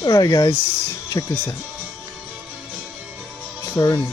Alright guys, check this out. Starting in.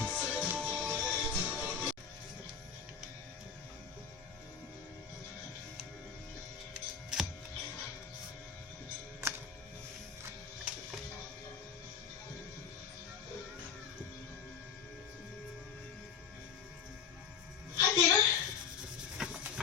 Hi, Peter.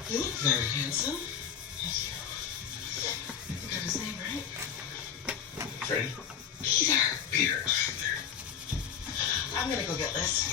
You look very handsome. Thank you. You got his name right? Freddie? Peter. Peter. I'm gonna go get Liz.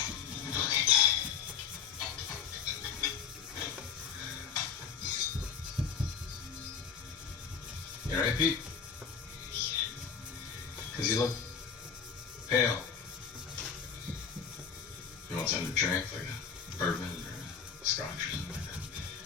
Okay. You alright, Pete? Because you look pale. You want something to drink, like a bourbon or a scotch or something like that?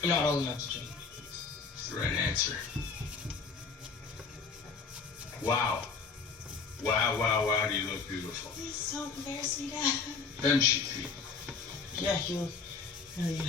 I'm not old enough to drink. It's the right answer. Wow. Wow, do you look beautiful. Please don't embarrass me, Dad. Doesn't she, Pete? Yeah, you really.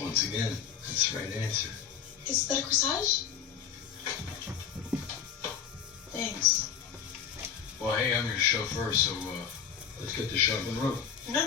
Once again, that's the right answer. Is that a corsage? Thanks. Well, hey, I'm your chauffeur, so let's get the show on the road. No.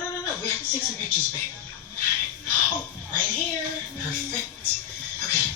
We have to take some pictures, babe. Oh, right here. Perfect. Okay.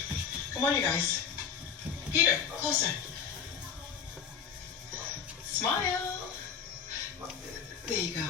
Come on, you guys. Peter, closer. Smile. There you go.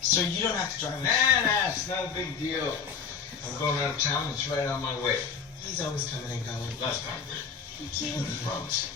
Sir, you don't have to drive. Nah, it's not a big deal. I'm going out of town. It's right on my way. He's always coming and going. Last time. Thank you. Promise.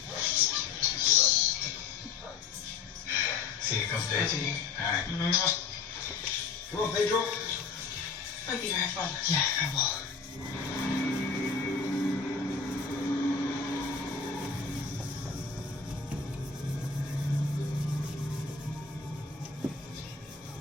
See you in a couple days. All right. Come on, Pedro. Bye, Peter. Have fun. Yeah, I will.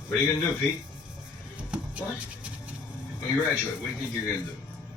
What are you gonna do, Pete? What? When you graduate, what do you think you're gonna do?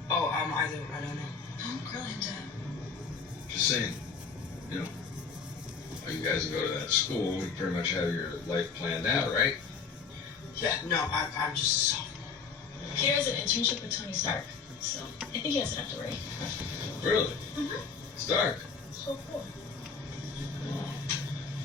Oh, I don't know. Don't grill him, Dad. Just saying, you know, well, you guys go to that school, you pretty much have your life planned out, right? Yeah, no, I'm just a sophomore. Peter has an internship with Tony Stark, so I think he doesn't have to worry. Really? Mm-hmm. Stark. So cool.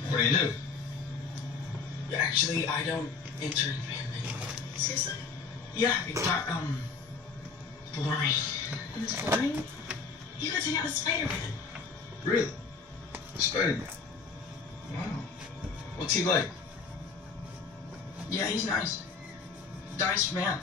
What do you do? Actually, I don't intern for him anymore. Seriously? Yeah, it got, boring. And it's boring? You could hang out with Spider-Man. Really? Spider-Man. Wow. What's he like? Yeah, he's nice. Nice man.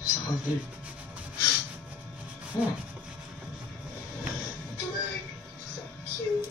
Solid dude. Hmm. Black. So cute.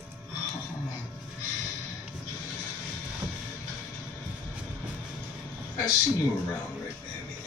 I've seen you around, right?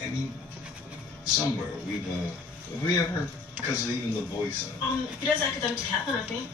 I mean, somewhere. Have we ever, because of even the voice of He does academic decathlon with me.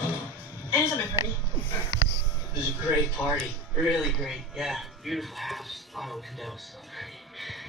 Oh. And he's at my party. It was a great party. Really great. Yeah. Beautiful house. A lot of windows.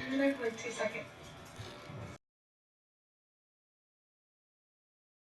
I've been there for like 2 seconds.